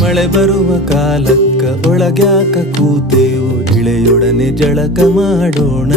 ಮಳೆ ಬರುವ ಕಾಲಕ್ಕ ಒಳಗ್ಯಾಕ ಕೂತೇವು, ಇಳೆಯೊಡನೆ ಜಳಕ ಮಾಡೋಣ,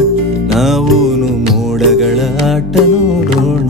ನಾವೂನು ಮೋಡಗಳ ಆಟ ನೋಡೋಣ.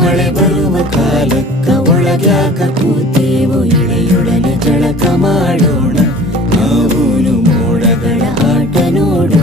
ಮಳೆ ಬರುವ ಕಾಲಕ್ಕ ಒಳಗ್ಯಾಕ ಕೂತೇವು, ಇಳೆಯೊಡನೆ ಜಳಕ ಮಾಡೋಣ, ನಾವೂನು ಮೋಡಗಳ ಆಟ ನೋಡೋಣ.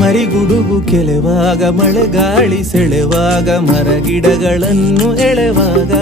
ಮರಿಗುಡುಗು ಕೆಲೆವಾಗ, ಮಳೆಗಾಳಿ ಸೆಳೆವಾಗ, ಮರಗಿಡಗಳನ್ನು ಎಳೆವಾಗ,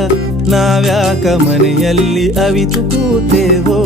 ನಾವ್ಯಾಕ ಮನೆಯಲ್ಲಿ ಅವಿತು ಕೂತೇವೋ.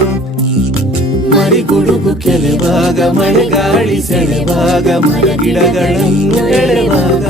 ಮರಿಗುಡುಗು ಕೆಲೆವಾಗ, ಮಳೆಗಾಳಿ ಸೆಳೆವಾಗ, ಮರಗಿಡಗಳನ್ನು ಎಳೆವಾಗ,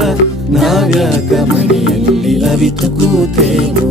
ನಾವ್ಯಾಕ ಮನೆಯಲ್ಲಿ ಅವಿತು ಕೂತೇವು.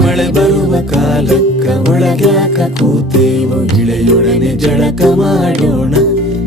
ಮಳೆ ಬರುವ ಕಾಲಕ್ಕ ಒಳಗ್ಯಾಕ ಕೂತೇವು, ಇಳೆಯೊಡನೆ ಜಳಕ ಮಾಡೋಣ,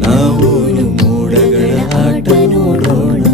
ನಾವೂನು ಮೋಡಗಳ ಆಟ ನೋಡೋಣ.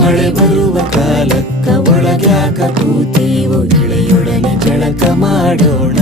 ಮಳೆ ಬರುವ ಕಾಲಕ್ಕ ಒಳಗ್ಯಾಕ ಕೂತೇವು, ಇಳೆಯೊಡನೆ ಜಳಕ ಮಾಡೋಣ,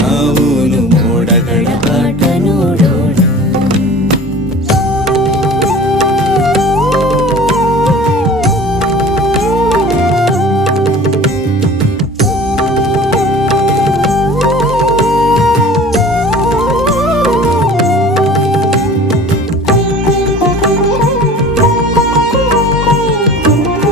ನಾವೂನು ಮೋಡಗಳ ಆಟ ನೋಡೋಣ.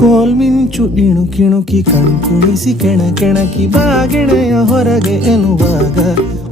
ಕೋಲ್ಮಿಂಚು ಇಣುಕಿಣುಕಿ ಕಣ್ಕುಣಿಸಿ ಕೆಣಕೆಣಕಿ ಬಾಗೆಣೆಯ ಹೊರಗೆ ಎನ್ನುವಾಗ,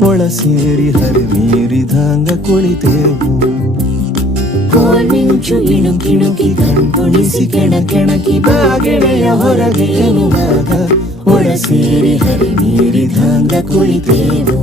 ಒಳ ಸೇರಿ ಹರಿಮೀರಿದಂಗ ಕುಳಿತೇವು. ಕೋಲ್ಮಿಂಚು ಇಣುಕಿಣುಕಿ ಕಣ್ಕುಣಿಸಿ ಕೆಣಕೆಣಕಿ ಬಾಗೆಣೆಯ ಹೊರಗೆ ಎನ್ನುವಾಗ, ಒಳ ಸೇರಿ ಹರಿಮೀರಿದಂಗ ಕುಳಿತೇವು.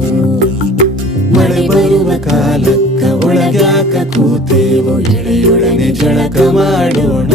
ಮಳೆ ಬರುವ ಕಾಲಕ್ಕ ಒಳಗ್ಯಾಕ ಕೂತೇವು, ಇಳೆಯೊಡನೆ ಜಳಕ ಮಾಡೋಣ,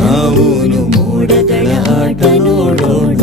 ನಾವೂನು ಮೋಡಗಳ ಆಟ ನೋಡೋಣ.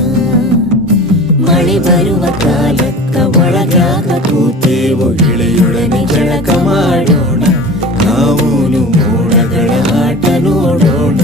ಮಳೆ ಬರುವ ಕಾಲಕ್ಕ ಒಳಗ್ಯಾಕ ಕೂತೇವು, ಇಳೆಯೊಡನೆ ಜಳಕ ಮಾಡೋಣ, ನಾವೂನು ಮೋಡಗಳ ಆಟ ನೋಡೋಣ,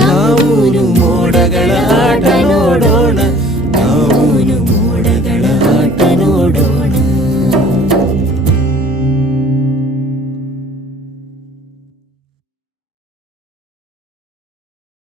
ನಾವೂನು ಮೋಡಗಳ ಆಟ